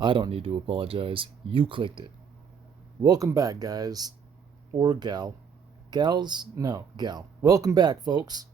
I don't need to apologize. You clicked it. Welcome back, guys. Or gal. Gals? No, gal. Welcome back, folks.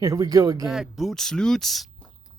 Here we go again. Back, boot sleuts.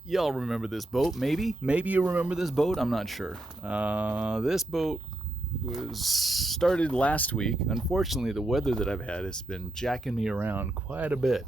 Y'all remember this boat? Maybe you remember this boat. I'm not sure. This boat was started last week. Unfortunately, the weather that I've had has been jacking me around quite a bit.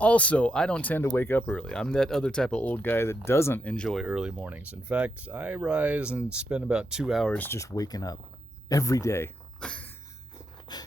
Also, I don't tend to wake up early. I'm that other type of old guy that doesn't enjoy early mornings. In fact, I rise and spend about 2 hours just waking up every day.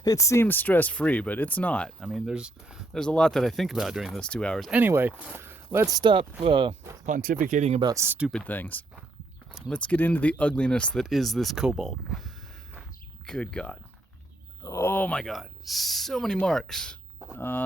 It seems stress-free, but it's not. I mean, there's a lot that I think about during those 2 hours. Anyway, let's stop pontificating about stupid things. Let's get into the ugliness that is this cobalt. Good God. Oh my God. So many marks.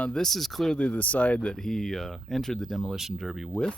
This is clearly the side that he entered the demolition derby with.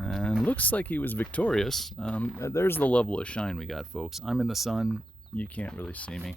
And looks like he was victorious. There's the level of shine we got, folks. I'm in the sun. You can't really see me.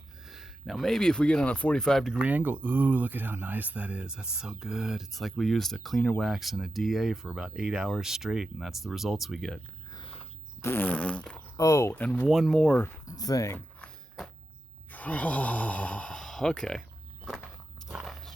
Now maybe if we get on a 45-degree angle, ooh, look at how nice that is. That's so good. It's like we used a cleaner wax and a DA for about 8 hours straight, and that's the results we get. Oh, and one more thing. Okay.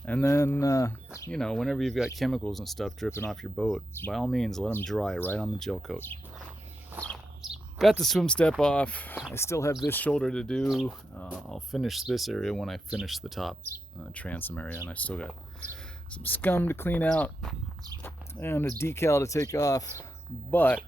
And then, you know, whenever you've got chemicals and stuff dripping off your boat, by all means, let them dry right on the gel coat. Got the swim step off. I still have this shoulder to do. I'll finish this area when I finish the top transom area, and I still got some scum to clean out and a decal to take off. But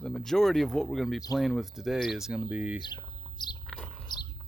the majority of what we're going to be playing with today is going to be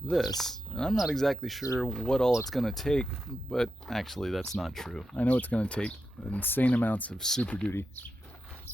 this. And I'm not exactly sure what all it's going to take, but actually that's not true. I know it's going to take insane amounts of Super Duty,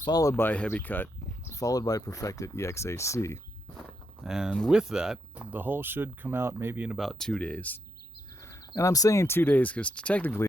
followed by heavy cut, followed by perfected EXAC. And with that, the hull should come out maybe in about 2 days. And I'm saying 2 days because technically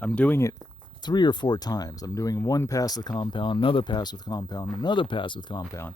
I'm doing it 3 or 4 times. I'm doing one pass with compound, another pass with compound, another pass with compound.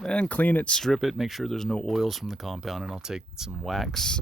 Then clean it, strip it, make sure there's no oils from the compound, and I'll take some wax,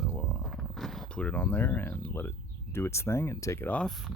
put it on there and let it do its thing and take it off.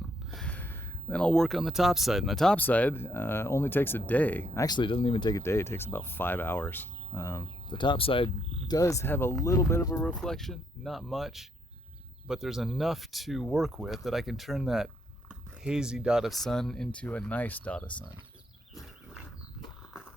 Then I'll work on the top side, and the top side only takes a day. Actually, it doesn't even take a day. It takes about 5 hours. The top side does have a little bit of a reflection, not much, but there's enough to work with that I can turn that hazy dot of sun into a nice dot of sun.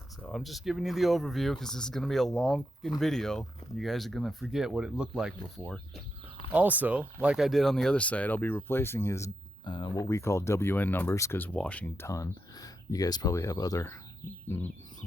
So I'm just giving you the overview because this is going to be a long video. You guys are going to forget what it looked like before. Also, like I did on the other side, I'll be replacing his what we call WN numbers, because Washington. You guys probably have other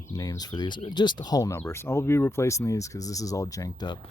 names for these. Just hull numbers. I'll be replacing these because this is all janked up.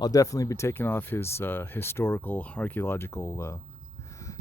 I'll definitely be taking off his historical, archaeological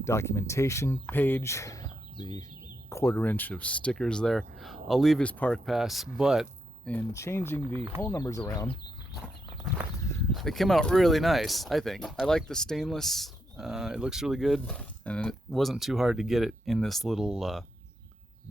documentation page, the 1/4 inch of stickers there. I'll leave his park pass, but in changing the hull numbers around, they came out really nice, I think. I like the stainless. It looks really good, and it wasn't too hard to get it in this little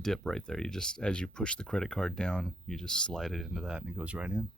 dip right there. You just, as you push the credit card down, you just slide it into that and it goes right in.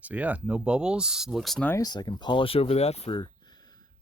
So yeah, no bubbles, looks nice. I can polish over that for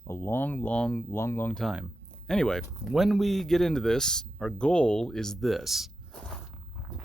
a long time. Anyway, when we get into this, our goal is this.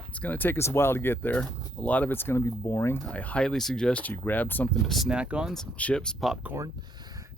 It's going to take us a while to get there. A lot of it's going to be boring. I highly suggest you grab something to snack on, some chips, popcorn,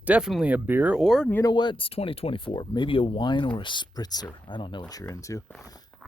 definitely a beer, or you know what? It's 2024. Maybe a wine or a spritzer. I don't know what you're into.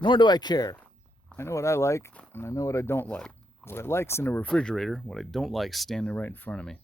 Nor do I care. I know what I like, and I know what I don't like. What I like's in the refrigerator. What I don't like's standing right in front of me.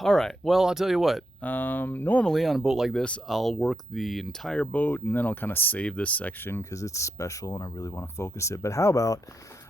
All right, well, I'll tell you what. Normally on a boat like this, I'll work the entire boat, and then I'll kind of save this section because it's special and I really want to focus it. But how about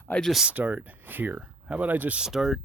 I just start here? How about I just start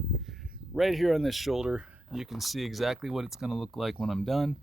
right here on this shoulder? You can see exactly what it's going to look like when I'm done.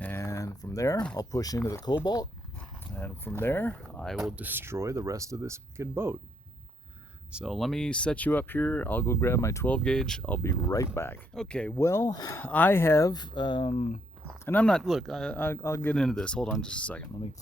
And from there, I'll push into the cobalt. And from there, I will destroy the rest of this fucking boat. So let me set you up here. I'll go grab my 12 gauge. I'll be right back. Okay, well, I have, and I'm not, look, I'll get into this. Hold on just a second.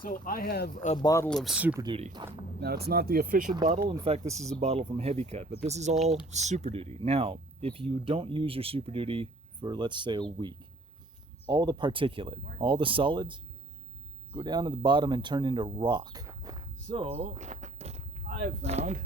So I have a bottle of Super Duty. Now, it's not the official bottle. In fact, this is a bottle from Heavy Cut, but this is all Super Duty. Now, if you don't use your Super Duty for, let's say, a week, all the particulate, all the solids, go down to the bottom and turn into rock. So I've found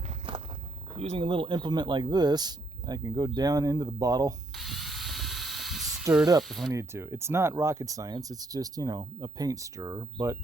using a little implement like this, I can go down into the bottle, stir it up if I need to. It's not rocket science, it's just, you know, a paint stirrer, but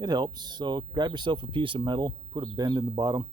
it helps. So grab yourself a piece of metal, put a bend in the bottom,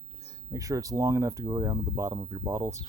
make sure it's long enough to go down to the bottom of your bottles.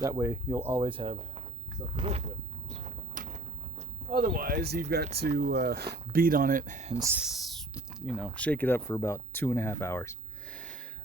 That way you'll always have stuff to work with. Otherwise, you've got to beat on it and, you know, shake it up for about 2.5 hours.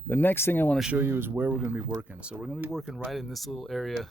The next thing I want to show you is where we're going to be working. So we're going to be working right in this little area,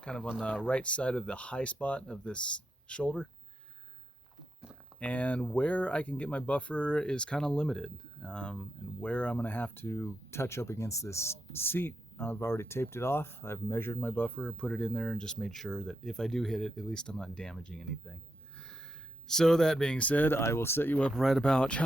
kind of on the right side of the high spot of this shoulder. And where I can get my buffer is kind of limited. And where I'm going to have to touch up against this seat, I've already taped it off. I've measured my buffer, put it in there, and just made sure that if I do hit it, at least I'm not damaging anything. So that being said, I will set you up right about. Is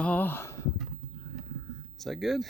that good?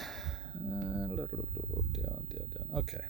Down. Okay.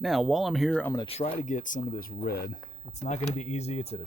Now, while I'm here, I'm going to try to get some of this red. It's not going to be easy. It's at a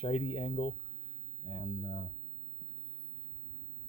shiny angle, and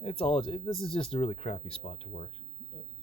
this is just a really crappy spot to work.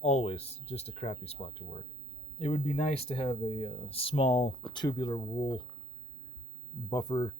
Always just a crappy spot to work. It would be nice to have a small tubular wool buffer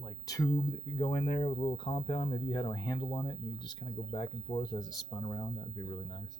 like tube that could go in there with a little compound. Maybe you had a handle on it and you just kind of go back and forth as it spun around. That would be really nice.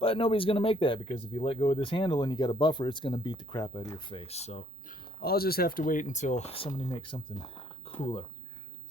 But nobody's going to make that, because if you let go of this handle and you got a buffer, it's going to beat the crap out of your face. So I'll just have to wait until somebody makes something cooler.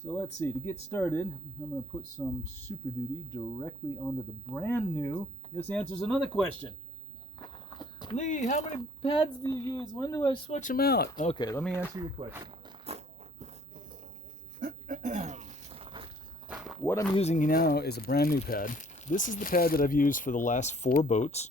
So let's see, to get started, I'm going to put some Super Duty directly onto the brand new. This answers another question. Lee, how many pads do you use? When do I switch them out? Okay, let me answer your question. What I'm using now is a brand new pad. This is the pad that I've used for the last 4 boats.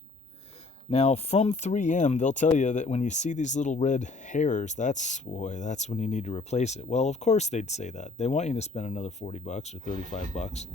Now, from 3M, they'll tell you that when you see these little red hairs, that's when you need to replace it. Well, of course they'd say that. They want you to spend another $40 or $35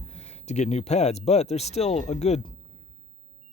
to get new pads, but there's still a good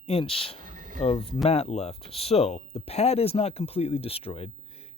inch of mat left. So the pad is not completely destroyed.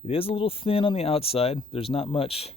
It is a little thin on the outside. There's not much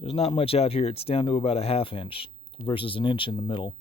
out here. It's down to about a 1/2 inch versus an inch in the middle.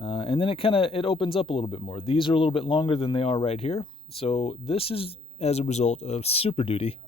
And then it opens up a little bit more. These are a little bit longer than they are right here. So this is as a result of Super Duty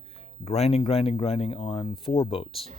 grinding on 4 boats.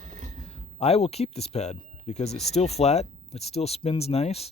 I will keep this pad because it's still flat, it still spins nice,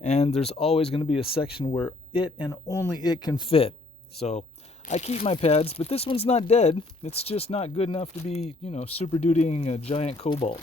and there's always going to be a section where it and only it can fit. So I keep my pads, but this one's not dead. It's just not good enough to be, you know, Super Dutying a giant cobalt,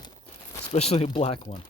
especially a black one.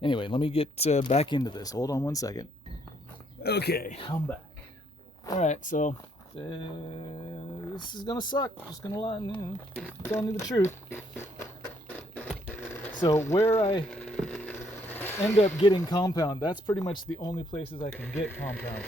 Anyway, let me get back into this. Hold on one second. Okay, I'm back. All right, so this is gonna suck. Just gonna lie, telling you the truth. So where I end up getting compound, that's pretty much the only places I can get compound.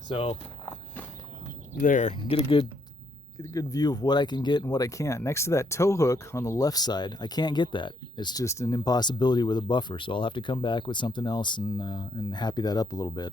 So there, get a good view of what I can get and what I can't. Next to that tow hook on the left side, I can't get that. It's just an impossibility with a buffer, so I'll have to come back with something else and happy that up a little bit.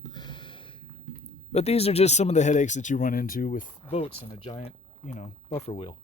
But these are just some of the headaches that you run into with boats and a giant, you know, buffer wheel.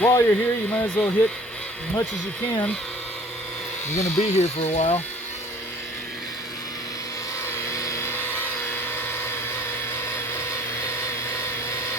While you're here, you might as well hit as much as you can. You're going to be here for a while.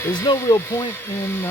There's no real point in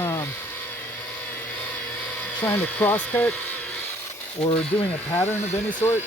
trying to cross-cut or doing a pattern of any sort.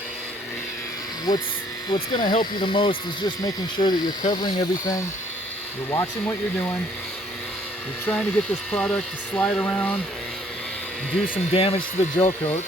What's going to help you the most is just making sure that you're covering everything, you're watching what you're doing, you're trying to get this product to slide around and do some damage to the gel coat.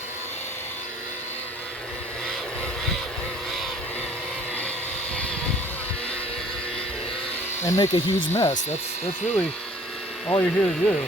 And make a huge mess. That's really all you're here to do.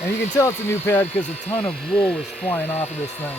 And you can tell it's a new pad because a ton of wool is flying off of this thing.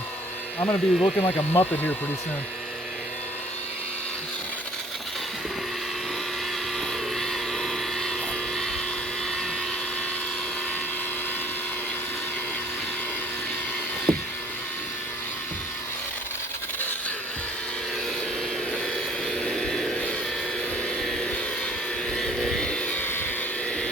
I'm going to be looking like a Muppet here pretty soon.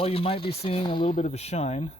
while you might be seeing a little bit of a shine,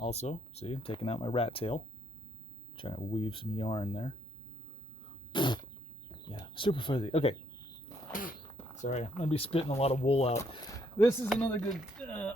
also, see, I'm taking out my rat tail, trying to weave some yarn there. Yeah, super fuzzy. Okay. Sorry, I'm going to be spitting a lot of wool out. This is another good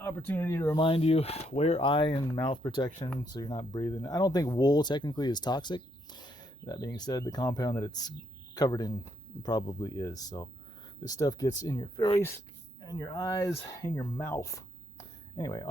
opportunity to remind you, wear eye and mouth protection so you're not breathing. I don't think wool technically is toxic. That being said, the compound that it's covered in probably is. So this stuff gets in your face, in your eyes, in your mouth. Anyway,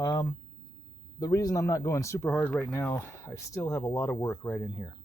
the reason I'm not going super hard right now, I still have a lot of work right in here.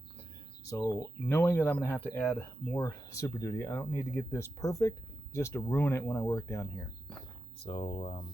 So knowing that I'm going to have to add more Super Duty, I don't need to get this perfect just to ruin it when I work down here. So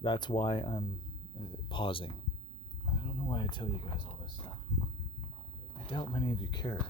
that's why I'm pausing. I don't know why I tell you guys all this stuff. I doubt many of you care.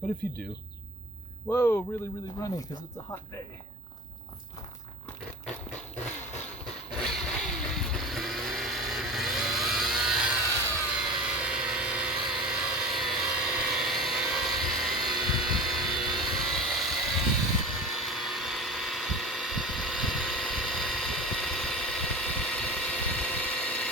But if you do, whoa, really, really runny because it's a hot day.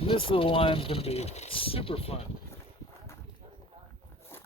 This little line is going to be super fun.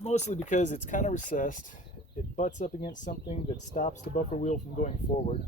Mostly because it's kind of recessed. It butts up against something that stops the buffer wheel from going forward.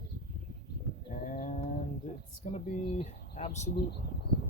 And it's going to be absolute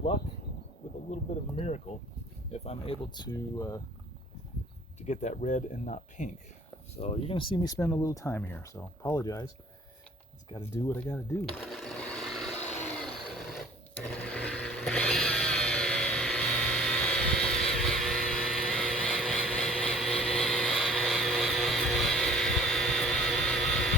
luck with a little bit of a miracle if I'm able to get that red and not pink. So you're going to see me spend a little time here. So apologize. Just got to do what I got to do.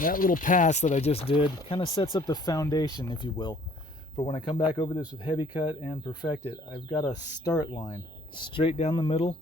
That little pass that I just did kind of sets up the foundation, if you will, for when I come back over this with heavy cut and perfect it. I've got a start line straight down the middle.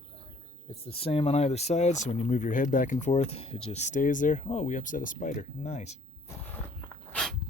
It's the same on either side, so when you move your head back and forth, it just stays there. Oh, we upset a spider. Nice.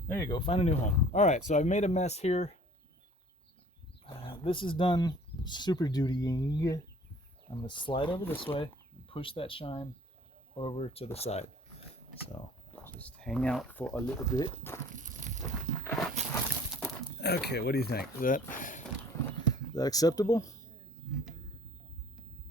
There you go, find a new home. All right, so I've made a mess here. This is done super dutying. I'm gonna slide over this way and push that shine over to the side. So just hang out for a little bit. Okay, what do you think? Is that acceptable?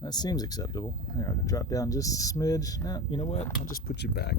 That seems acceptable. Here, I'm gonna drop down just a smidge. No, you know what? I'll just put you back.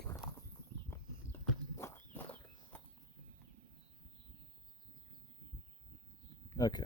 Okay.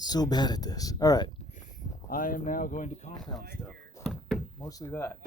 So bad at this. All right. I am now going to compound stuff. Mostly that.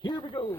Here we go.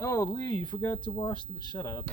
Oh, Lee, you forgot to wash the... Shut up.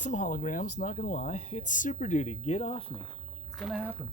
some holograms, not gonna lie. It's Super Duty. Get off me. It's gonna happen.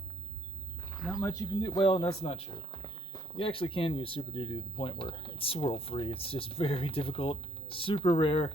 Not much you can do. Well, that's not true. You actually can use Super Duty to the point where it's swirl free. It's just very difficult, super rare.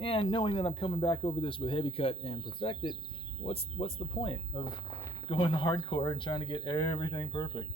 And knowing that I'm coming back over this with Heavy Cut and Perfect It, what's the point of going hardcore and trying to get everything perfect?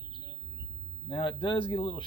Now it does get a little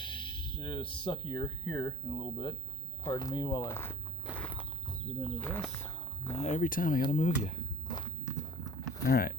suckier here in a little bit. Pardon me while I get into this. Now every time I gotta move you. All right.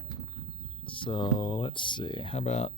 So let's see. How about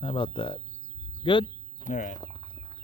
that? Good. All right.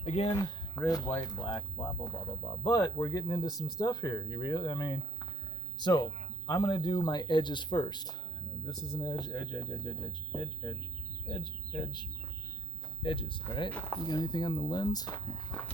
Again, red, white, black, blah blah blah blah blah. But we're getting into some stuff here. So I'm gonna do my edges first. This is an edge, edges. All right. You got anything on the lens?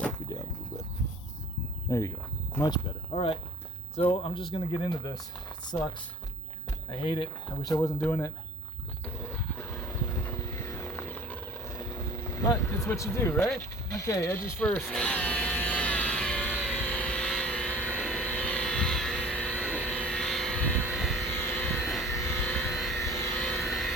Wipe you down a little bit. There you go. Much better. All right. So I'm just gonna get into this. It sucks. I hate it. I wish I wasn't doing it. But it's what you do, right? Okay, edges first.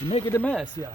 You make it a mess, yeah.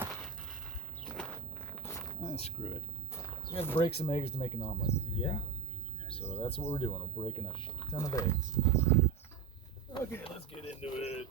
Screw it. You gotta break some eggs to make an omelet. Yeah? So that's what we're doing. We're breaking a ton of eggs. Okay, let's get into it.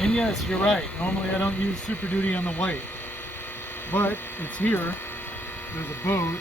And yes, you're right. Normally I don't use Super Duty on the white, but it's here. There's a boat.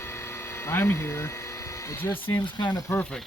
I'm here. It just seems kind of perfect.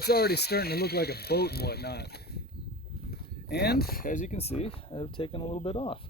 it's already starting to look like a boat and whatnot. And as you can see, I've taken a little bit off.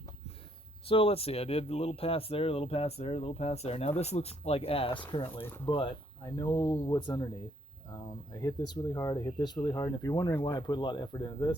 So let's see, I did a little pass there, a little pass there, a little pass there. Now this looks like ass currently, but I know what's underneath. I hit this really hard, I hit this really hard, and if you're wondering why I put a lot of effort into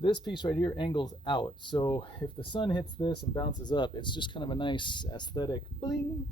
this piece right here angles out. So if the sun hits this and bounces up, it's just kind of a nice aesthetic bling.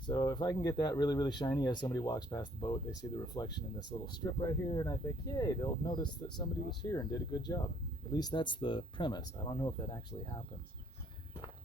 So if I can get that really, really shiny as somebody walks past the boat, they see the reflection in this little strip right here, and I think, yay, they'll notice that somebody was here and did a good job. At least that's the premise. I don't know if that actually happens.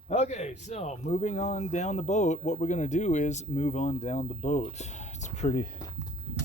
Okay, so moving on down the boat, what we're going to do is move on down the boat. It's pretty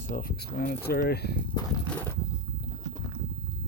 self-explanatory.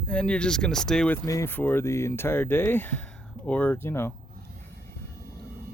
And you're just going to stay with me for the entire day, or, you know,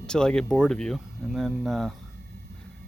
until I get bored of you, and then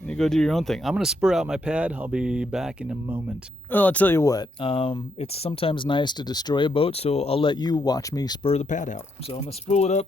you go do your own thing. I'm going to spur out my pad. I'll be back in a moment. Well, I'll tell you what, it's sometimes nice to destroy a boat, so I'll let you watch me spur the pad out. So I'm going to spool it up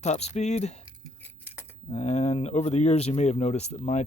top speed, and over the years you may have noticed that my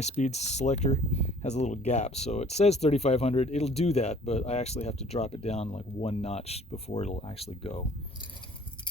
speed selector has a little gap. So it says 3500, it'll do that, but I actually have to drop it down like 1 notch before it'll actually go.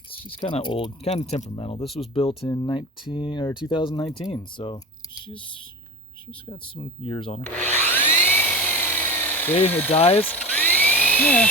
It's just kind of old, kind of temperamental. This was built in 2019, so she's got some years on her. See, it dies. Yeah.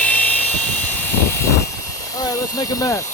All right, let's make a mess.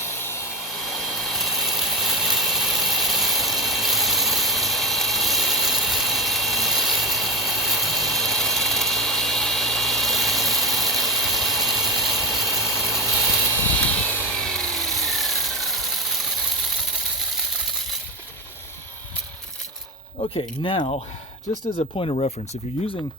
Okay, now, just as a point of reference, if you're using,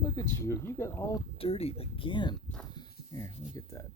look at you, you got all dirty again. Here, look at that.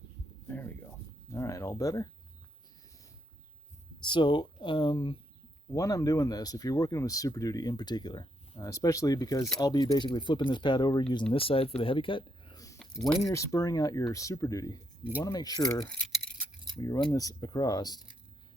There we go. All right, all better? So, when I'm doing this, if you're working with Super Duty in particular, especially because I'll be basically flipping this pad over using this side for the heavy cut, when you're spurring out your Super Duty, you want to make sure when you run this across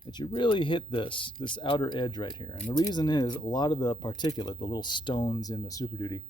that you really hit this outer edge right here. And the reason is a lot of the particulate, the little stones in the Super Duty,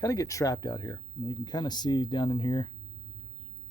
kind of get trapped out here. And you can kind of see down in here,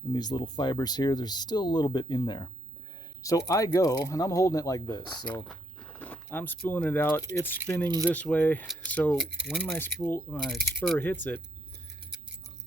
in these little fibers here, there's still a little bit in there. So I go, and I'm holding it like this. So I'm spooling it out, it's spinning this way. So when my spur hits it,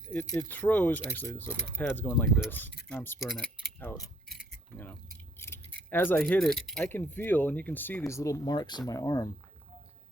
it throws, actually, so the pad's going like this. I'm spurring it out, you know. As I hit it, I can feel, and you can see these little marks in my arm.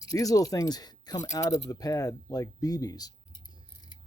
These little things come out of the pad like BBs.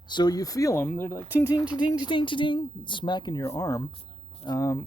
So you feel them, they're like ting, ting, ting, ting, ting, ting, ting, smacking your arm.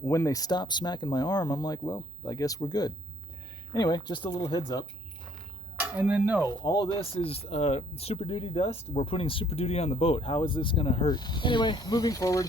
When they stop smacking my arm, I'm like, well, I guess we're good. Anyway, just a little heads up. And then no, all of this is Super Duty dust. We're putting Super Duty on the boat. How is this gonna hurt? Anyway, moving forward.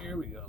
Here we go.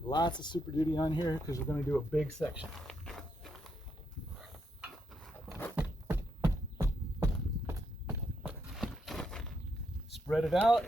Lots of Super Duty on here because we're going to do a big section. Spread it out.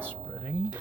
Spreading.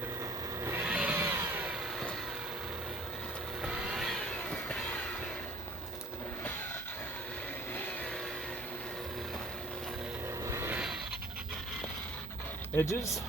Edges.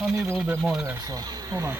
I'll need a little bit more there, so hold on.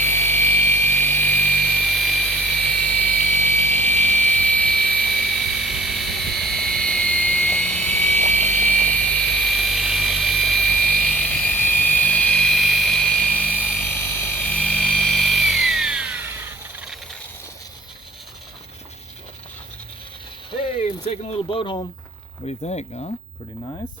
Hey, I'm taking a little boat home. What do you think, huh? Pretty nice.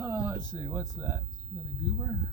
Let's see, what's that? Is that a goober?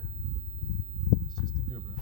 It's just a goober.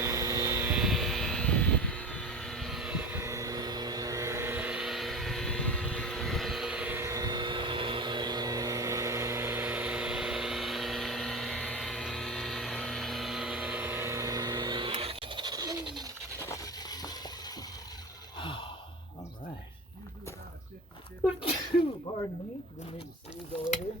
Pardon me, didn't mean to sneeze all over you.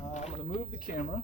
I'm going to move the camera.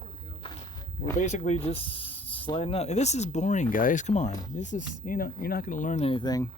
We're basically just sliding up. This is boring, guys. Come on. This is, you know, you're not going to learn anything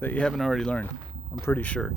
that you haven't already learned. I'm pretty sure.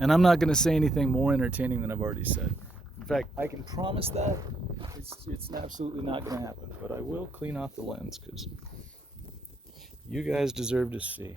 And I'm not going to say anything more entertaining than I've already said. In fact, I can promise that it's absolutely not going to happen. But I will clean off the lens because you guys deserve to see.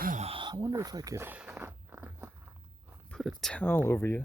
I wonder if I could put a towel over you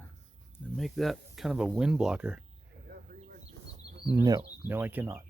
and make that kind of a wind blocker. No, I cannot.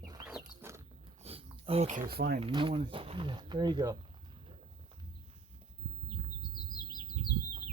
Okay, fine. You know what? Yeah, there you go.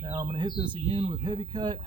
Now I'm going to hit this again with heavy cut.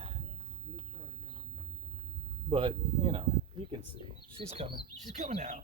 But, you know, you can see. She's coming. She's coming out.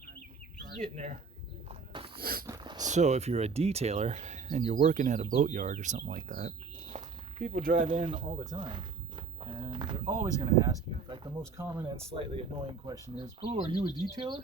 She's getting there. So if you're a detailer and you're working at a boatyard or something like that, people drive in all the time and they're always going to ask you. In fact, the most common and slightly annoying question is, "Oh, are you a detailer?"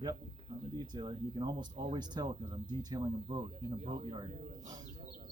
Yep, I'm a detailer. You can almost always tell because I'm detailing a boat in a boatyard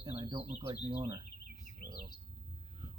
and I don't look like the owner. So.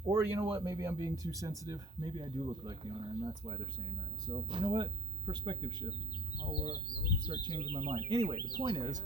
Or you know what, maybe I'm being too sensitive. Maybe I do look like the owner and that's why they're saying that. So you know what? Perspective shift. I'll start changing my mind. Anyway, the point is,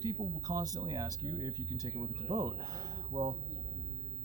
people will constantly ask you if you can take a look at the boat. Well,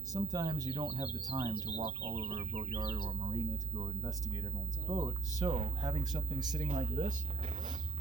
sometimes you don't have the time to walk all over a boatyard or a marina to go investigate everyone's boat. So having something sitting like this,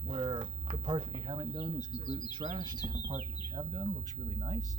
where the part that you haven't done is completely trashed, and the part that you have done looks really nice,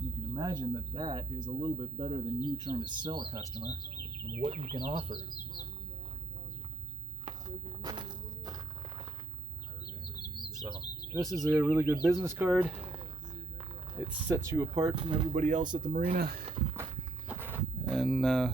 you can imagine that that is a little bit better than you trying to sell a customer what you can offer. So this is a really good business card. It sets you apart from everybody else at the marina. And I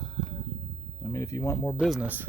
mean, if you want more business,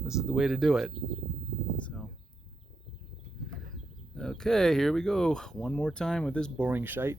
this is the way to do it. So, okay, here we go. One more time with this boring shite.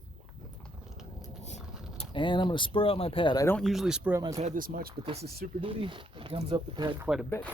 And I'm going to spur out my pad. I don't usually spur out my pad this much, but this is Super Duty. It gums up the pad quite a bit.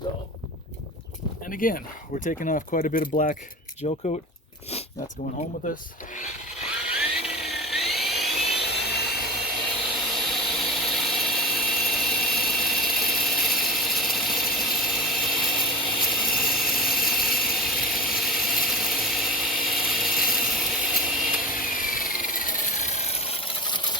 So, and again, we're taking off quite a bit of black gel coat. That's going home with us.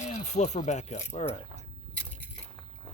And fluff her back up. All right.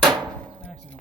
Actually,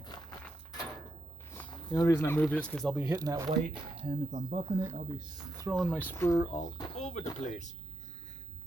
the only reason I moved it is because I'll be hitting that white, and if I'm buffing it, I'll be throwing my spur all over the place.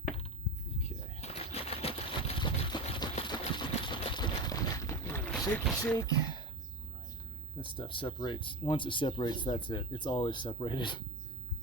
Okay. Shaky shake. This stuff separates. Once it separates, that's it. It's always separated.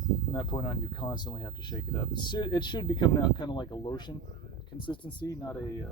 From that point on, you constantly have to shake it up. It should be coming out kind of like a lotion consistency, not a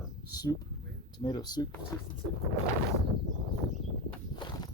tomato soup consistency.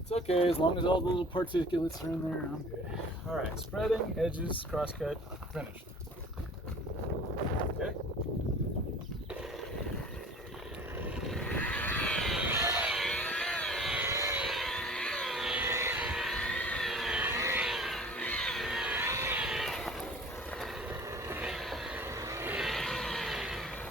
It's okay, as long as all the little particulates are in there, I'm good. All right, spreading, edges, crosscut, finished. Okay.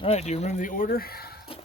All right, do you remember the order?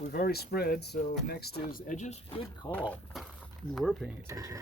We've already spread, so next is edges. Good call. You were paying attention.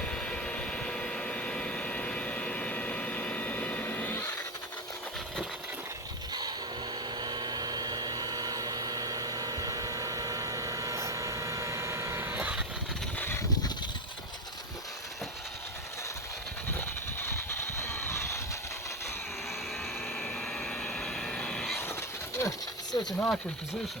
such an awkward position.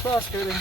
Cross cutting.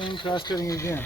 And cross cutting again.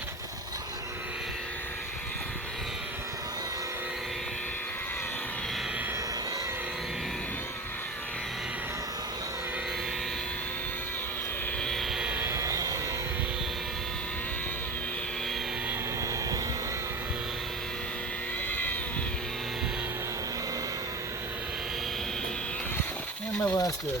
And my last edge.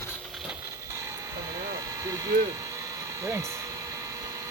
Pretty good. Thanks.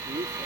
Beautiful.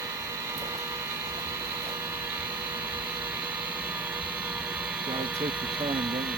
Gotta take your time, don't you?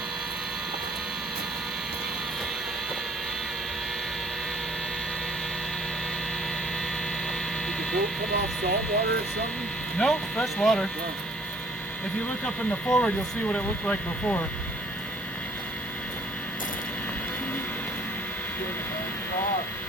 Did the boat come off salt water or something? No, fresh water. No. If you look up in the forward, you'll see what it looked like before.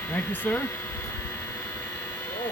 Thank you, sir. Oh,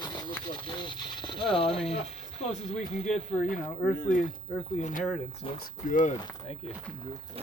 doesn't look like gold. Well, I mean, as close as we can get for, you know, earthly inheritance. Looks good. Thank you. Beautiful.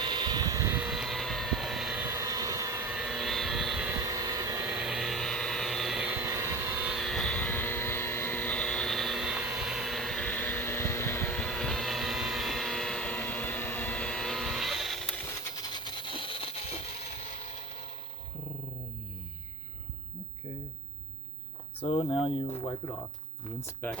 So now you wipe it off, you inspect.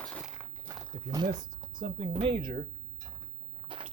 If you missed something major,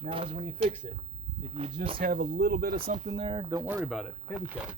now is when you fix it. If you just have a little bit of something there, don't worry about it. Heavy cut.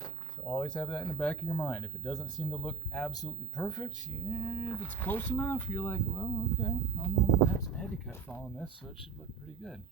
So always have that in the back of your mind. If it doesn't seem to look absolutely perfect, if it's close enough, you're like, well, okay, I'm going to have some heavy cut following this, so it should look pretty good.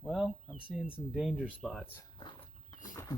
Well, I'm seeing some danger spots.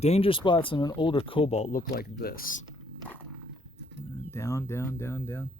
Danger spots in an older Cobalt look like this. Down, down, down, down.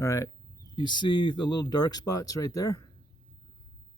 All right, you see the little dark spots right there?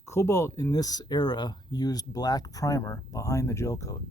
Cobalt in this era used black primer behind the gel coat.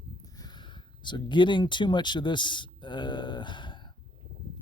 So getting too much of this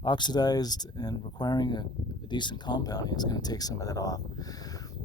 oxidized and requiring a decent compounding is going to take some of that off.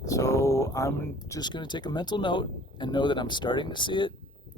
So I'm just going to take a mental note and know that I'm starting to see it.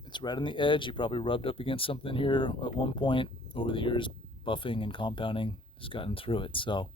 It's right on the edge. You probably rubbed up against something here at one point. Over the years, buffing and compounding has gotten through it. So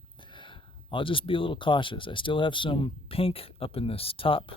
I'll just be a little cautious. I still have some pink up in this top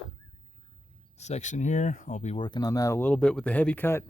section here. I'll be working on that a little bit with the heavy cut.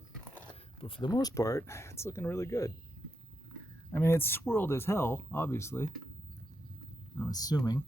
But for the most part, it's looking really good. I mean, it's swirled as hell, obviously. I'm assuming.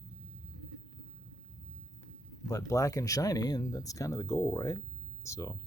But black and shiny, and that's kind of the goal, right? So,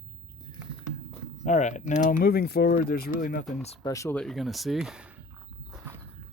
all right, now moving forward, there's really nothing special that you're going to see.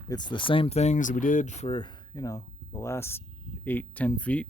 It's the same things we did for, the last 8-10 feet.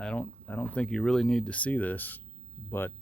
I don't think you really need to see this, but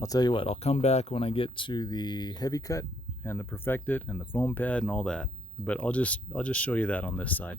I'll tell you what, I'll come back when I get to the heavy cut and the perfected and the foam pad and all that. But I'll just show you that on this side.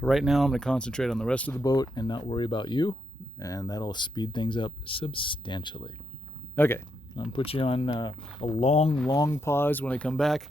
For right now, I'm going to concentrate on the rest of the boat and not worry about you, and that'll speed things up substantially. Okay, I'll put you on a long pause. When I come back,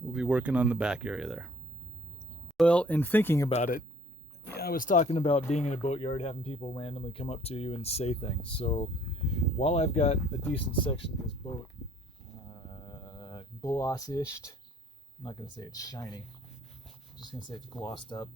we'll be working on the back area there. Well, in thinking about it, I was talking about being in a boatyard, having people randomly come up to you and say things. So while I've got a decent section of this boat glossed, I'm not going to say it's shiny, I'm just going to say it's glossed up.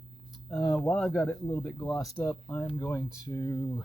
While I've got it a little bit glossed up, I'm going to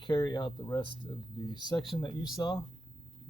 carry out the rest of the section that you saw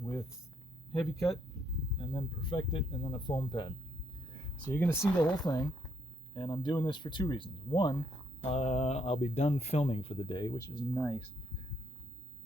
with heavy cut and then perfect it and then a foam pad. So you're going to see the whole thing, and I'm doing this for two reasons. One, I'll be done filming for the day, which is nice.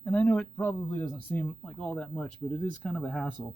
And I know it probably doesn't seem like all that much, but it is kind of a hassle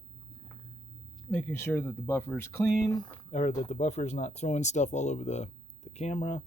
making sure that the buffer is clean, or that the buffer is not throwing stuff all over the camera,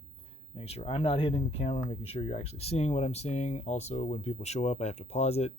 making sure I'm not hitting the camera, making sure you're actually seeing what I'm seeing. Also, when people show up, I have to pause it,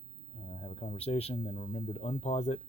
have a conversation, then remember to unpause it.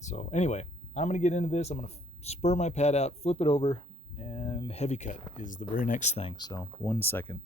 So anyway, I'm going to get into this. I'm going to spur my pad out, flip it over, and heavy cut is the very next thing. So 1 second.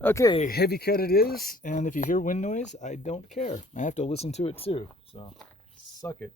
Okay, heavy cut it is, and if you hear wind noise, I don't care. I have to listen to it too, so suck it.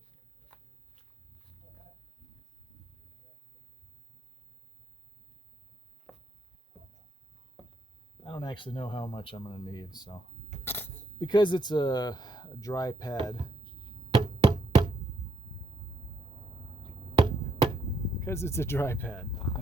I don't actually know how much I'm going to need, so because it's a dry pad, I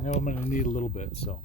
know I'm going to need a little bit. So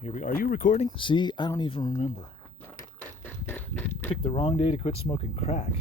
here we go. Are you recording? See, I don't even remember. Picked the wrong day to quit smoking crack.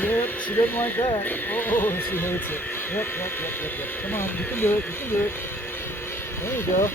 Yep, she doesn't like that. Oh, she hates it. Yep. Come on, you can do it, There you go.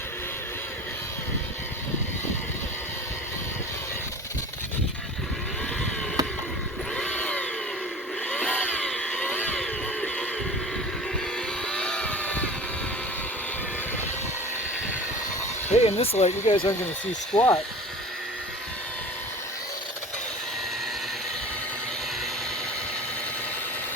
Hey, in this light, you guys aren't going to see squat.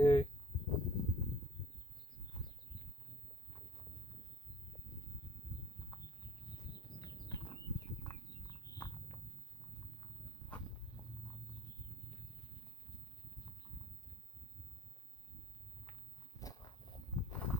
Yay.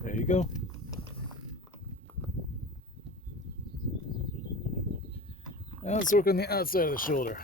There you go. Now let's work on the outside of the shoulder.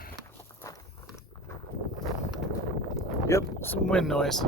Yep, some wind noise.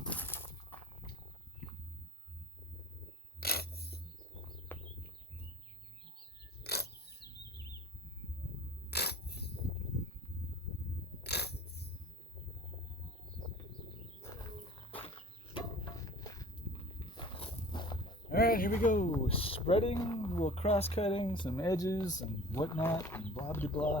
Alright, here we go. Spreading, a little cross-cutting, some edges and whatnot, and blah blah blah.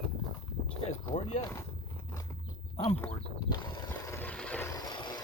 You guys bored yet? I'm bored.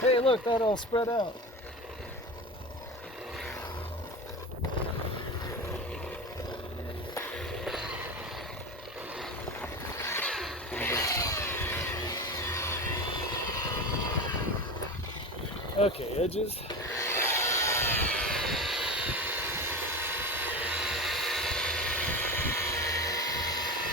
Hey, look, that all spread out. Okay, edges.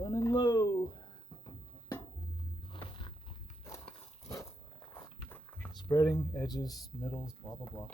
Running low. Spreading edges, middles, blah blah blah.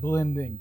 Blending.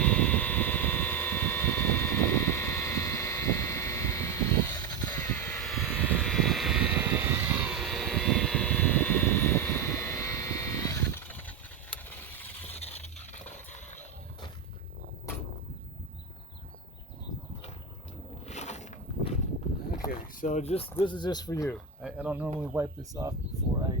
So this is just for you. I don't normally wipe this off before I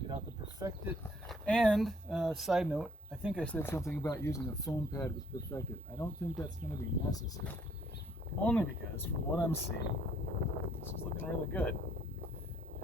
get out the Perfected. And side note, I think I said something about using a foam pad with Perfected. I don't think that's going to be necessary. Only because from what I'm seeing, this is looking really good.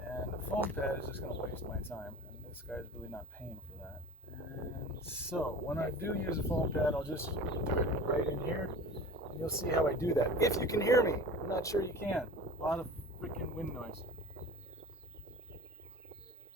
And a foam pad is just going to waste my time. And this guy's really not paying for that. And so when I do use a foam pad, I'll just do it right in here. And you'll see how I do that. If you can hear me, I'm not sure you can. A lot of freaking wind noise.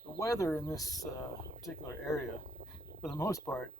The weather in this particular area, for the most part,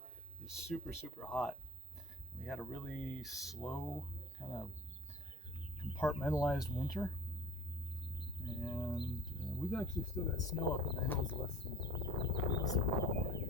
is super, super hot. We had a really slow, kind of compartmentalized winter. And we've actually still got snow up in the hills less than a mile away.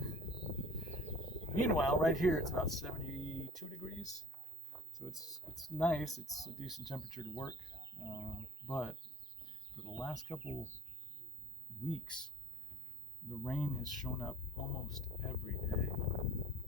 Meanwhile, right here it's about 72 degrees, so it's nice. It's a decent temperature to work, but for the last couple weeks, the rain has shown up almost every day.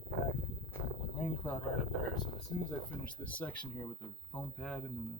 In fact, the rain cloud right up there. So as soon as I finish this section here with the foam pad and then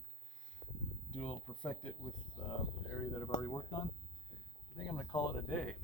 do a little perfect it with the area that I've already worked on, I think I'm going to call it a day.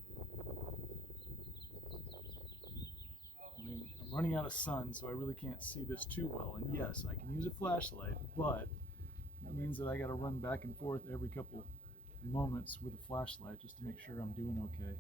I mean, I'm running out of sun, so I really can't see this too well. And yes, I can use a flashlight, but that means that I got to run back and forth every couple moments with a flashlight just to make sure I'm doing okay.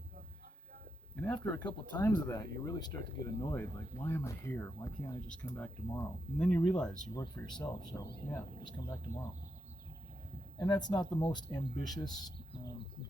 And after a couple times of that, you really start to get annoyed. Like, why am I here? Why can't I just come back tomorrow? And then you realize you work for yourself, so yeah, just come back tomorrow. And that's not the most ambitious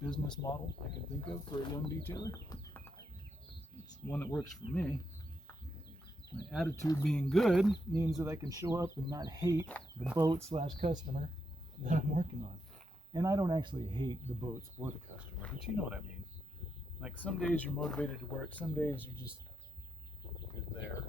business model I can think of for a young detailer. It's one that works for me. My attitude being good means that I can show up and not hate the boat / customer that I'm working on. And I don't actually hate the boats or the customer, but you know what I mean. Like, some days you're motivated to work, some days you're there.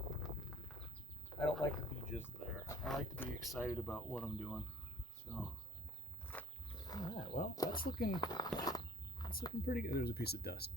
I don't like to be just there. I like to be excited about what I'm doing. So, all right, well, that's looking pretty good. There's a piece of dust.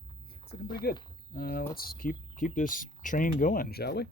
It's looking pretty good. Let's keep this train going, shall we?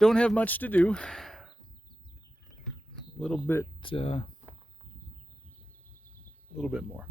Don't have much to do. A little bit more.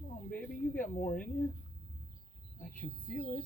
Come on, baby, you got more in you. I can feel it.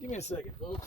Give me a second, folks.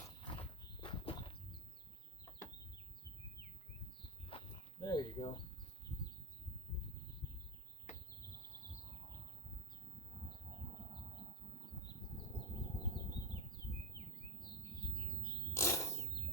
There you go.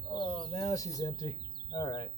Oh, now she's empty. All right.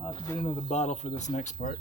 I'll have to get another bottle for this next part.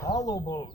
Hollow boat.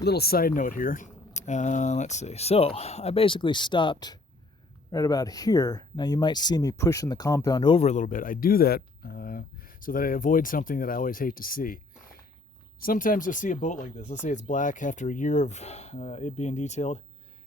Little side note here. Let's see. So I basically stopped right about here. Now you might see me pushing the compound over a little bit. I do that so that I avoid something that I always hate to see. Sometimes you'll see a boat like this. Let's say it's black after a year of it being detailed,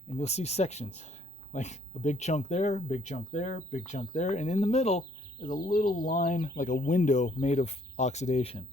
and you'll see sections. Like a big chunk there, big chunk there, big chunk there, and in the middle is a little line, like a window made of oxidation.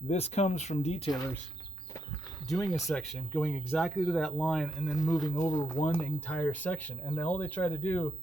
This comes from detailers doing a section, going exactly to that line, and then moving over one entire section. And all they try to do,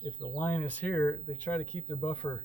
if the line is here, they try to keep their buffer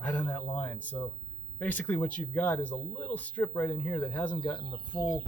right on that line. So basically what you've got is a little strip right in here that hasn't gotten the full,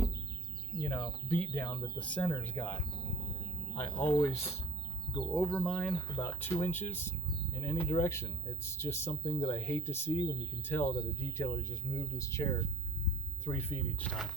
beat down that the center's got. I always go over mine about 2 inches in any direction. It's just something that I hate to see when you can tell that a detailer just moved his chair 3 feet each time.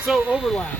So overlap,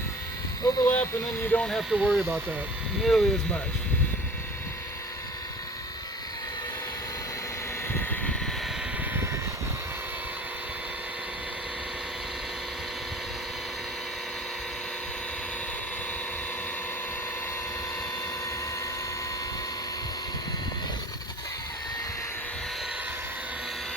and then you don't have to worry about that nearly as much.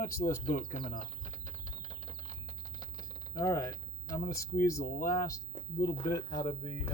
much less boat coming off. All right, I'm gonna squeeze the last little bit out of the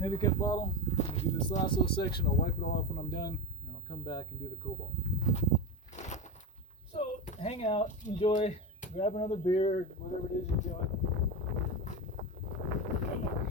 heavy cut bottle. I'm gonna do this last little section. I'll wipe it all off when I'm done, and I'll come back and do the cobalt. So hang out, enjoy, grab another beer, whatever it is you're doing. Come on.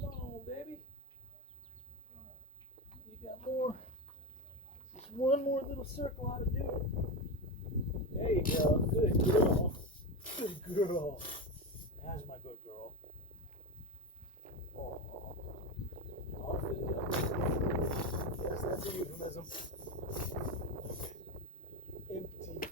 Come on, baby. You got more. Just one more little circle ought to do it. There you go. Good girl. Good girl. That's my good girl. Oh, I'll fit it up. Yes, that's a euphemism. Empty.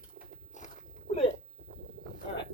Blech. All right.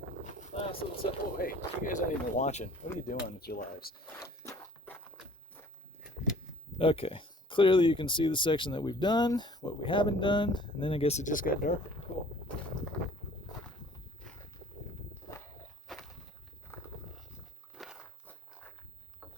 So, oh, hey, you guys aren't even watching. What are you doing with your lives? Okay. Clearly, you can see the section that we've done, what we haven't done, and then I guess it just got darker. Cool.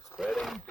Spreading.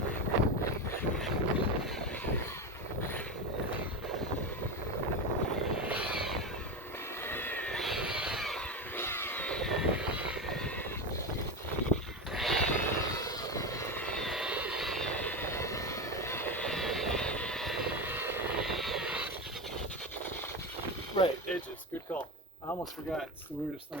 Right, edges. Good call. I almost forgot. It's the weirdest thing.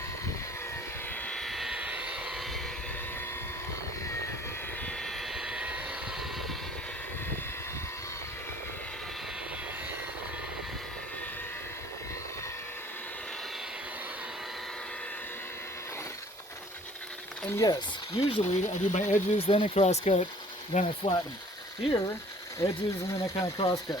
And yes, usually I do my edges, then I cross cut, then I flatten. Here, edges, and then I kind of cross cut.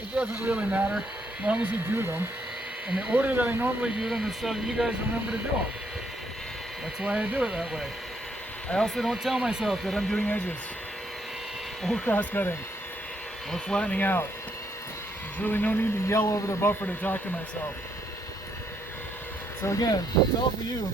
It doesn't really matter as long as you do them. And the order that I normally do them is so that you guys remember to do them. That's why I do it that way. I also don't tell myself that I'm doing edges, or cross cutting, or flattening out. There's really no need to yell over the buffer to talk to myself. So again, it's all for you.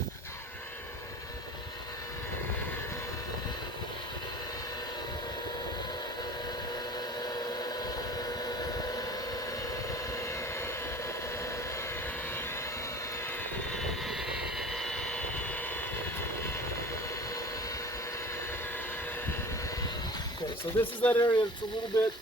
Okay, so this is that area that's a little bit,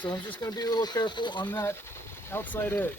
so I'm just going to be a little careful on that outside edge.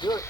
Good.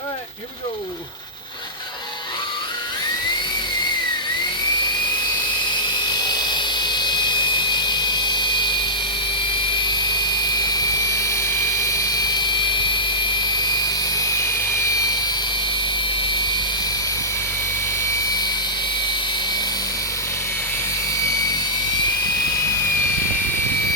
All right, here we go.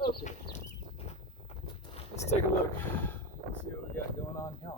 Okay. Let's take a look. Let's see what we got going on here.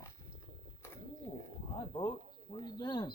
Ooh, hi boat. Where you been?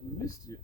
I missed you.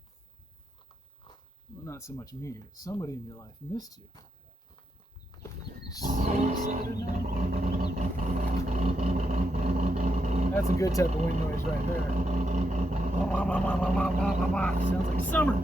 Well, not so much me, but somebody in your life missed you. So excited now. That's a good type of wind noise right there. Sounds like summer.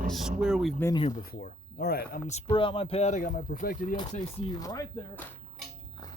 I swear we've been here before. All right, I'm gonna spur out my pad. I got my perfected EXAC right there.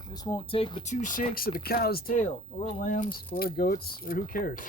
This won't take but 2 shakes of a cow's tail, or a lamb's, or a goat's, or who cares.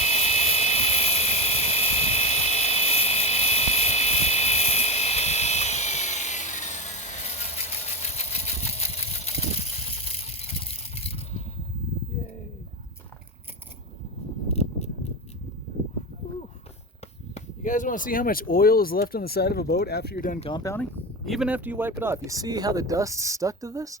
You guys want to see how much oil is left on the side of a boat after you're done compounding? Even after you wipe it off, you see how the dust stuck to this?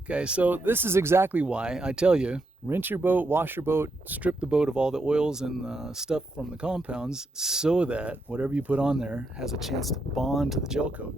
Okay, so this is exactly why I tell you, rinse your boat, wash your boat, strip the boat of all the oils and stuff from the compounds so that whatever you put on there has a chance to bond to the gel coat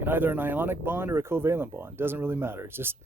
in either an ionic bond or a covalent bond. Doesn't really matter. It's just,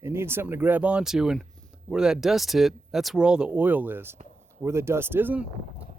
it needs something to grab onto, and where that dust hit, that's where all the oil is. Where the dust isn't,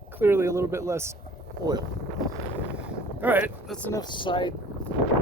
clearly a little bit less oil. All right, that's enough side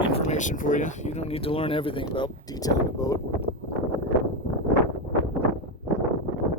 information for you. You don't need to learn everything about detailing a boat.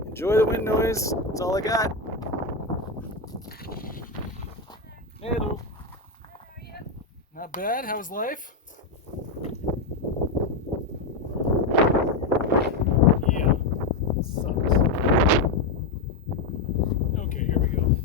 Enjoy the wind noise. That's all I got. Hello. Not bad. How was life? Yeah. Sucks. Okay, here we go.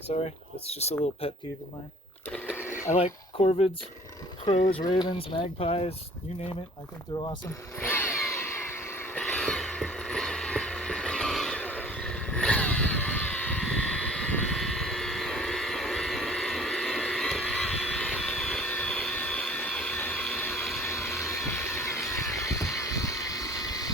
Sorry, that's just a little pet peeve of mine. I like corvids, crows, ravens, magpies, you name it. I think they're awesome.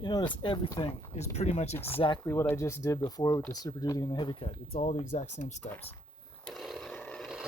You notice everything is pretty much exactly what I just did before with the Super Duty and the Heavy Cut. It's all the exact same steps.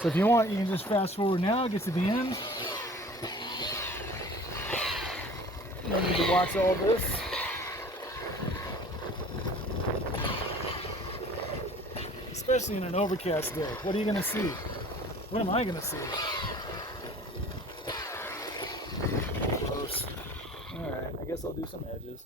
So if you want, you can just fast forward now, get to the end. You don't need to watch all this. Especially in an overcast day. What are you going to see? What am I going to see? Close. Alright, I guess I'll do some edges.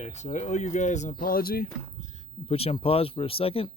Okay, so I owe you guys an apology. Put you on pause for a second.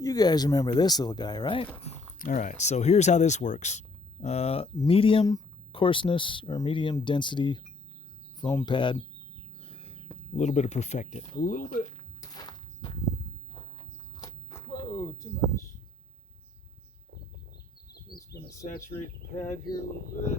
You guys remember this little guy, right? All right, so here's how this works. Medium coarseness or medium density foam pad. A little bit of perfected. A little bit. Whoa, too much. Just gonna saturate the pad here a little bit.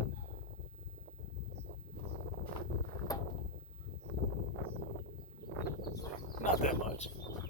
Not that much.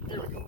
There we go.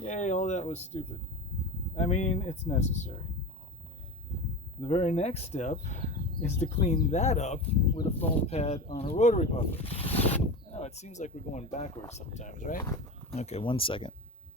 Yay, all that was stupid. I mean, it's necessary. The very next step is to clean that up with a foam pad on a rotary buffer. I know, it seems like we're going backwards sometimes, right? Okay, 1 second.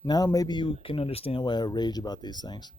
Now maybe you can understand why I rage about these things.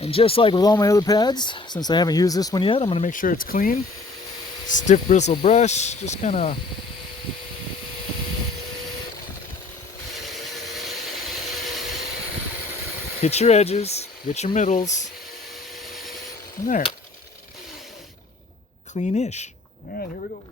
And just like with all my other pads, since I haven't used this one yet, I'm going to make sure it's clean. Stiff bristle brush, just kind of hit your edges, get your middles, and there. Clean-ish. All right, here we go.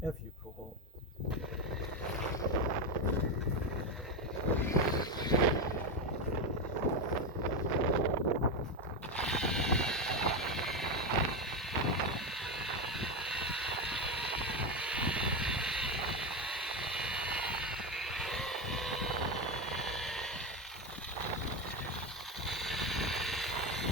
F you, Cobalt.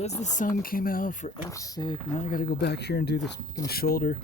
because the sun came out, for F's sake, now I gotta go back here and do this fucking shoulder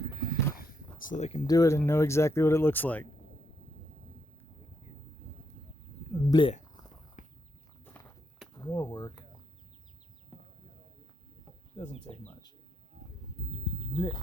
so they can do it and know exactly what it looks like. Bleh. More work. Doesn't take much. Bleh.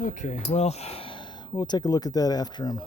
Okay, well, we'll take a look at that after I'm...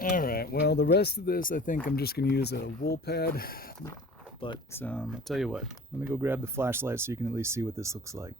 Alright, well, the rest of this I think I'm just going to use a wool pad, but I'll tell you what, let me go grab the flashlight so you can at least see what this looks like.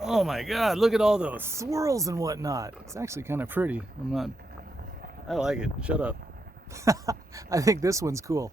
Oh my god, look at all those swirls and whatnot. It's actually kind of pretty. I like it. Shut up. I think this one's cool.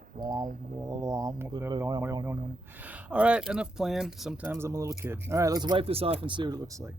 Alright, enough playing. Sometimes I'm a little kid. Alright, let's wipe this off and see what it looks like.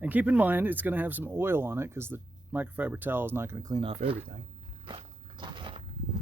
And keep in mind, it's going to have some oil on it because the microfiber towel is not going to clean off everything.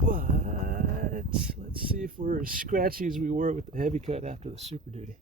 But let's see if we're as scratchy as we were with the heavy cut after the Super Duty.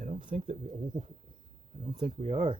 I don't think that I don't think we are.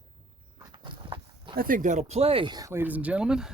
I think that'll play, ladies and gentlemen.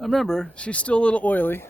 Remember, she's still a little oily,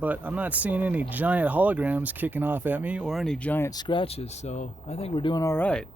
but I'm not seeing any giant holograms kicking off at me or any giant scratches, so I think we're doing all right.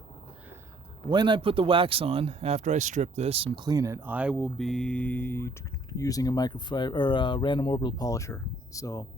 When I put the wax on, after I strip this and clean it, I will be using a microfiber or a random orbital polisher. So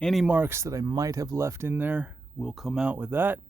any marks that I might have left in there will come out with that.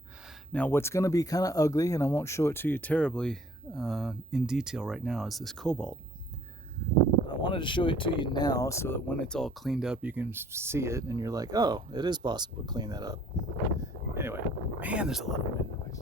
Now what's going to be kind of ugly, and I won't show it to you terribly in detail right now, is this cobalt. I wanted to show it to you now so that when it's all cleaned up you can see it and you're like, oh, it is possible to clean that up. Anyway, man, there's a lot of wind noise.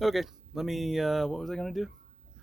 Okay, let me, what was I going to do?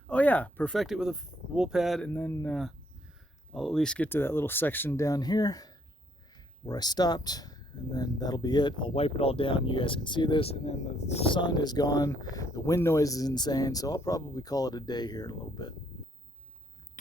Oh yeah, perfect it with a wool pad, and then I'll at least get to that little section down here where I stopped, and then that'll be it. I'll wipe it all down, you guys can see this, and then the sun is gone, the wind noise is insane, so I'll probably call it a day here in a little bit.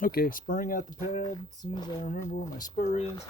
Okay, spurring out the pad as soon as I remember where my spur is.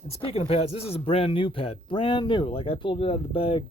And speaking of pads, this is a brand new pad. Brand new. Like I pulled it out of the bag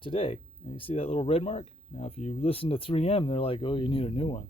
today. And you see that little red mark? Now if you listen to 3M, they're like, oh, you need a new one.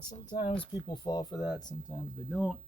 Sometimes people fall for that, sometimes they don't.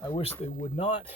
I wish they would not,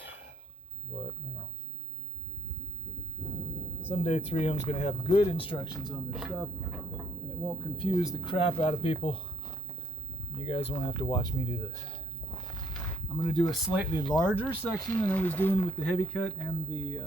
but you know. Someday 3M's going to have good instructions on their stuff, and it won't confuse the crap out of people. You guys won't have to watch me do this. I'm going to do a slightly larger section than I was doing with the heavy cut and the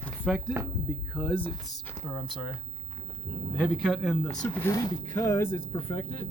perfected because it's, the heavy cut and the Super Duty because it's perfected.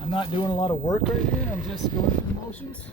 I'm not doing a lot of work right here, I'm just going through the motions.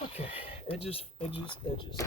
Okay, edges, edges, edges.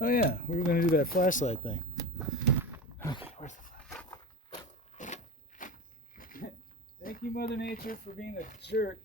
Oh yeah, we were gonna do that flashlight thing. Okay, where's the flashlight? Thank you, Mother Nature, for being a jerk.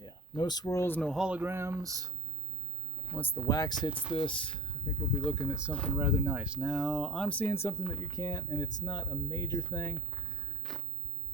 Yeah, no swirls, no holograms. Once the wax hits this, I think we'll be looking at something rather nice. Now, I'm seeing something that you can't, and it's not a major thing,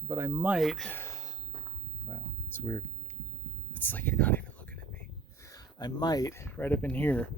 but I might. Wow, it's weird. It's like you're not even looking at me. I might, right up in here,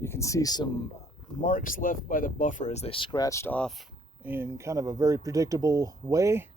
you can see some marks left by the buffer as they scratched off in kind of a very predictable way.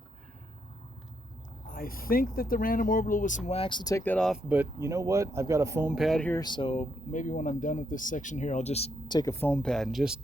I think that the random orbital with some wax will take that off, but you know what? I've got a foam pad here, so maybe when I'm done with this section here, I'll just take a foam pad and just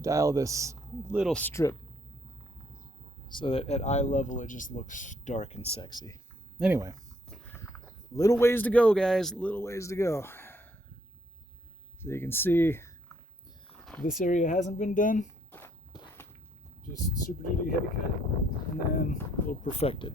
dial this little strip so that at eye level it just looks dark and sexy. Anyway, little ways to go, guys, little ways to go. So you can see this area hasn't been done, just super duty heavy cut, and then we'll perfect it.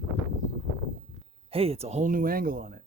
Hey, it's a whole new angle on it.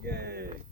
Yay!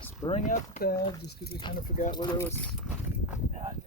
Spurring out the pad just because I kind of forgot where there was. It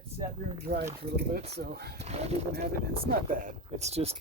sat there and dried for a little bit, so rather than have it, it's not bad. It's just,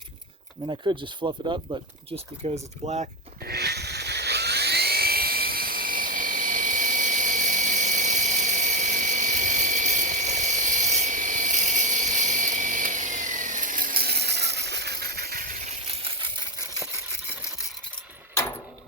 I mean, I could just fluff it up, but just because it's black.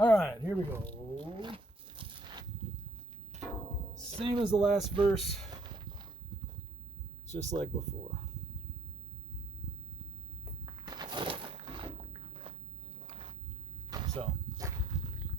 All right, here we go. Same as the last verse, just like before. So,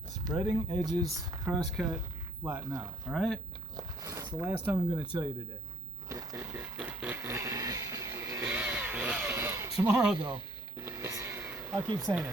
spreading edges, crosscut, flatten out, all right? It's the last time I'm going to tell you today. Tomorrow, though, I'll keep saying it.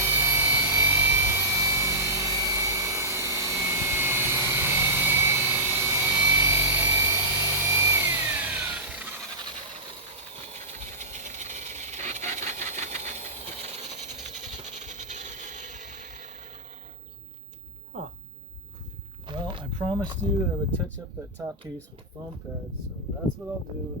promised you that I would touch up that top piece with the foam pad, so that's what I'll do.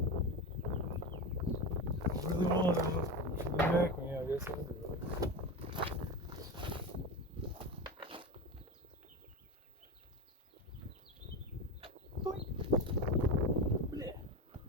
I really want to. If you back me, I guess I'll do it.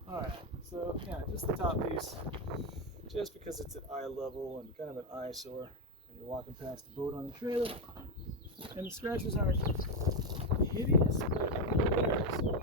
Alright, so yeah, just the top piece. Just because it's at eye level and kind of an eyesore when you're walking past the boat on the trailer. And the scratches aren't hideous, but they're there, so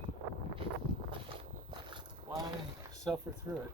why suffer through it?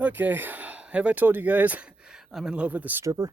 Okay, have I told you guys I'm in love with the stripper?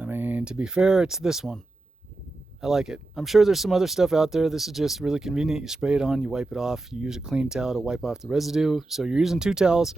I mean, to be fair, it's this one. I like it. I'm sure there's some other stuff out there. This is just really convenient. You spray it on, you wipe it off, you use a clean towel to wipe off the residue. So you're using 2 towels,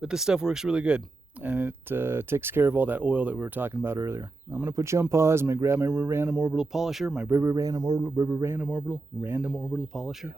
but this stuff works really good. And it takes care of all that oil that we were talking about earlier. I'm going to put you on pause. I'm going to grab my random orbital polisher, my random orbital polisher,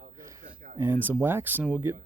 and some wax, and we'll get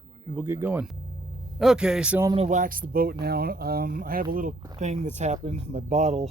going. Okay, so I'm going to wax the boat now. I have a little thing that's happened. My bottle,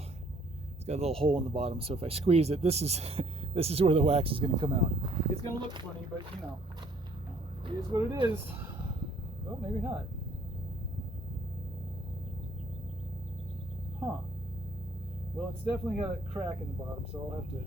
it's got a little hole in the bottom, so if I squeeze it, this is where the wax is going to come out. It's going to look funny, but you know, it is what it is. Well, maybe not. Huh. Well, it's definitely got a crack in the bottom, so I'll have to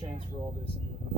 transfer all this into the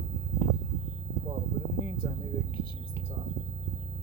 bottle. But in the meantime, maybe I can just use the top.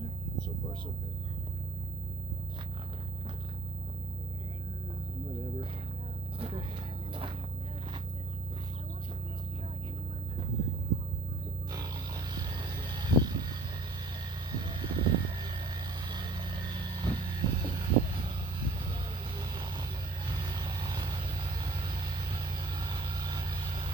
Yeah, so far so good. Whatever. Okay.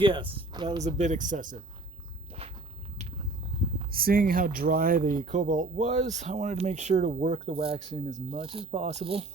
Yes, that was a bit excessive. Seeing how dry the cobalt was, I wanted to make sure to work the wax in as much as possible.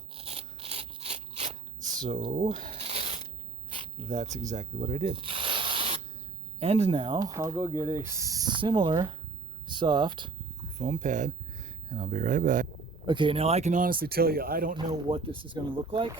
So that's exactly what I did. And now I'll go get a similar soft foam pad and I'll be right back. Okay, now I can honestly tell you, I don't know what this is going to look like,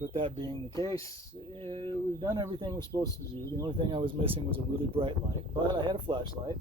but that being the case, we've done everything we're supposed to do. The only thing I was missing was a really bright light, but I had a flashlight,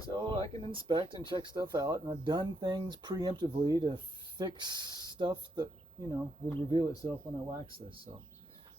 so I can inspect and check stuff out, and I've done things preemptively to fix stuff that, you know, would reveal itself when I wax this. So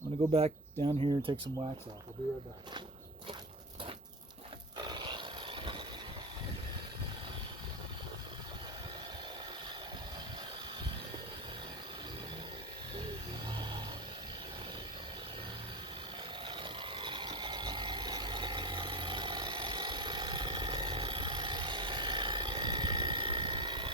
I'm going to go back down here and take some wax off. I'll be right back.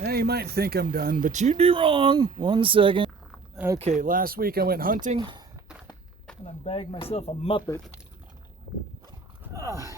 Now you might think I'm done, but you'd be wrong. 1 second. Okay, last week I went hunting and I bagged myself a Muppet.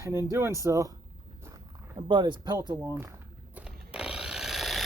And in doing so, I brought his pelt along.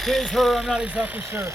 His, her, I'm not exactly sure.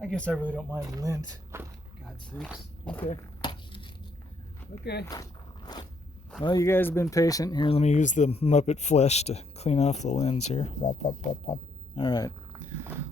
I guess I really don't mind lint. God's sakes. Okay. Okay. Well, you guys have been patient. Here, let me use the Muppet flesh to clean off the lens here. All right.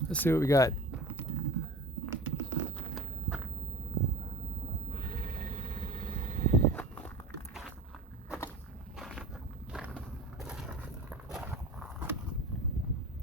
Let's see what we got.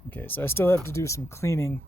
Okay, so I still have to do some cleaning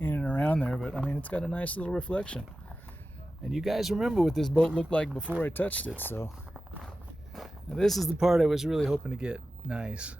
in and around there, but I mean, it's got a nice little reflection. And you guys remember what this boat looked like before I touched it, so now this is the part I was really hoping to get nice.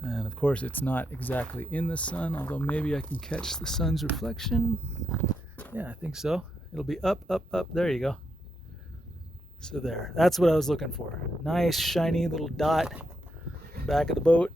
And of course, it's not exactly in the sun, although maybe I can catch the sun's reflection. Yeah, I think so. It'll be up, up, up. There you go. So there, that's what I was looking for. Nice, shiny little dot back of the boat.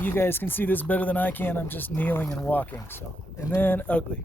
You guys can see this better than I can. I'm just kneeling and walking. So, and then ugly.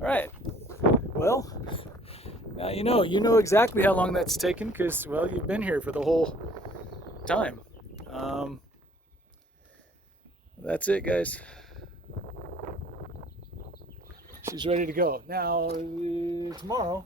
All right. Well, now you know exactly how long that's taken because, well, you've been here for the whole time. That's it, guys. She's ready to go. Now, tomorrow,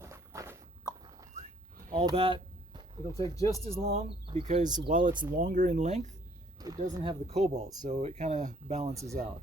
all that, it'll take just as long because while it's longer in length, it doesn't have the cobalt, so it kind of balances out.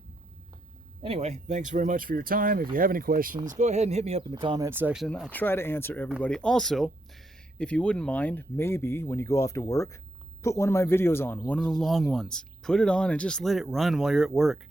Anyway, thanks very much for your time. If you have any questions, go ahead and hit me up in the comment section. I try to answer everybody. Also, if you wouldn't mind, maybe when you go off to work, put one of my videos on, one of the long ones. Put it on and just let it run while you're at work.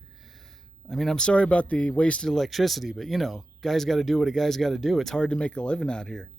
I mean, I'm sorry about the wasted electricity, but you know, guys got to do what a guy's got to do. It's hard to make a living out here.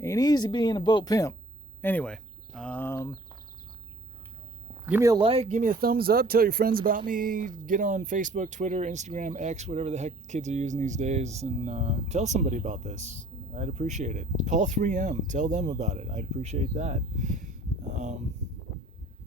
Ain't easy being a boat pimp. Anyway, give me a like, give me a thumbs up, tell your friends about me, get on Facebook, Twitter, Instagram, X, whatever the heck kids are using these days, and tell somebody about this. I'd appreciate it. Call 3M, tell them about it. I'd appreciate that.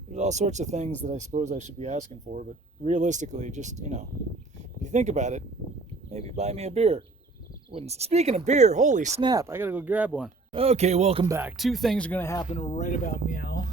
There's all sorts of things that I suppose I should be asking for, but realistically, just, you know, if you think about it, maybe buy me a beer. Speaking of beer, holy snap, I gotta go grab one. Okay, welcome back. Two things are gonna happen right about now.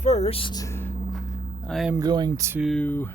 First, I am going to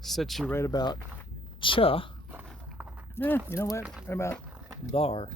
set you right about you know what? Right about there.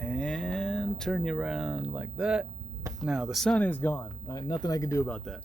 And turn you around like that. Now, the sun is gone. Nothing I can do about that.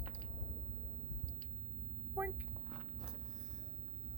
Boink.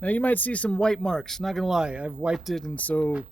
Now, you might see some white marks. Not gonna lie, I've wiped it, and so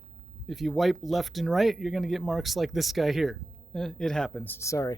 if you wipe left and right, you're gonna get marks like this guy here. It happens. Sorry.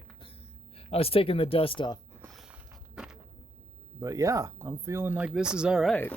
I was taking the dust off. But yeah, I'm feeling like this is all right.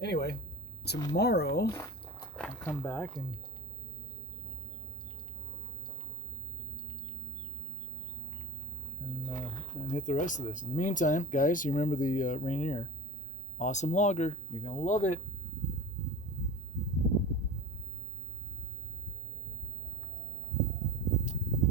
Anyway, tomorrow I'll come back and hit the rest of this. In the meantime, guys, you remember the Rainier. Awesome logger. You're going to love it.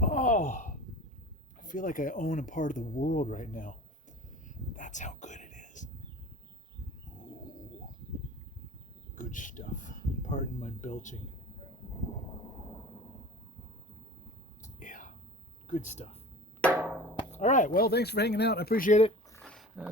Oh, I feel like I own a part of the world right now. That's how good it is. Ooh, good stuff. Pardon my belching. Yeah, good stuff. All right, well, thanks for hanging out. I appreciate it.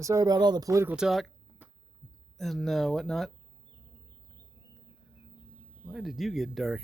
Sorry about all the political talk and whatnot. Why did you get dark?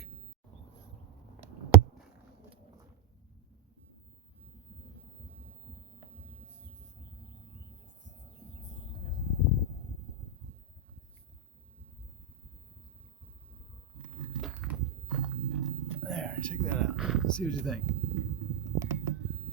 There, check that out. Let's see what you think.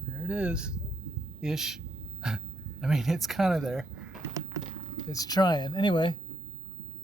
There it is. Ish. I mean, it's kind of there. It's trying. Anyway,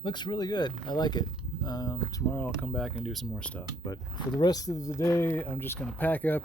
looks really good. I like it. Tomorrow I'll come back and do some more stuff. But for the rest of the day, I'm just going to pack up,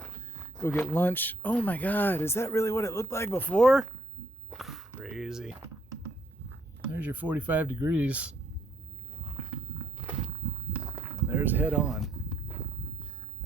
go get lunch. Oh my God, is that really what it looked like before? Crazy. There's your 45 degrees. And there's head on.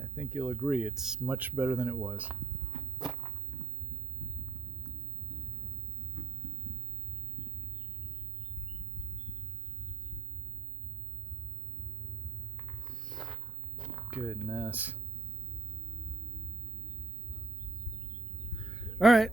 I think you'll agree it's much better than it was. Goodness. All right.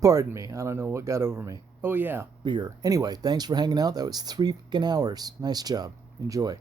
Pardon me. I don't know what got over me. Oh yeah, beer. Anyway, thanks for hanging out. That was 3 hours. Nice job. Enjoy.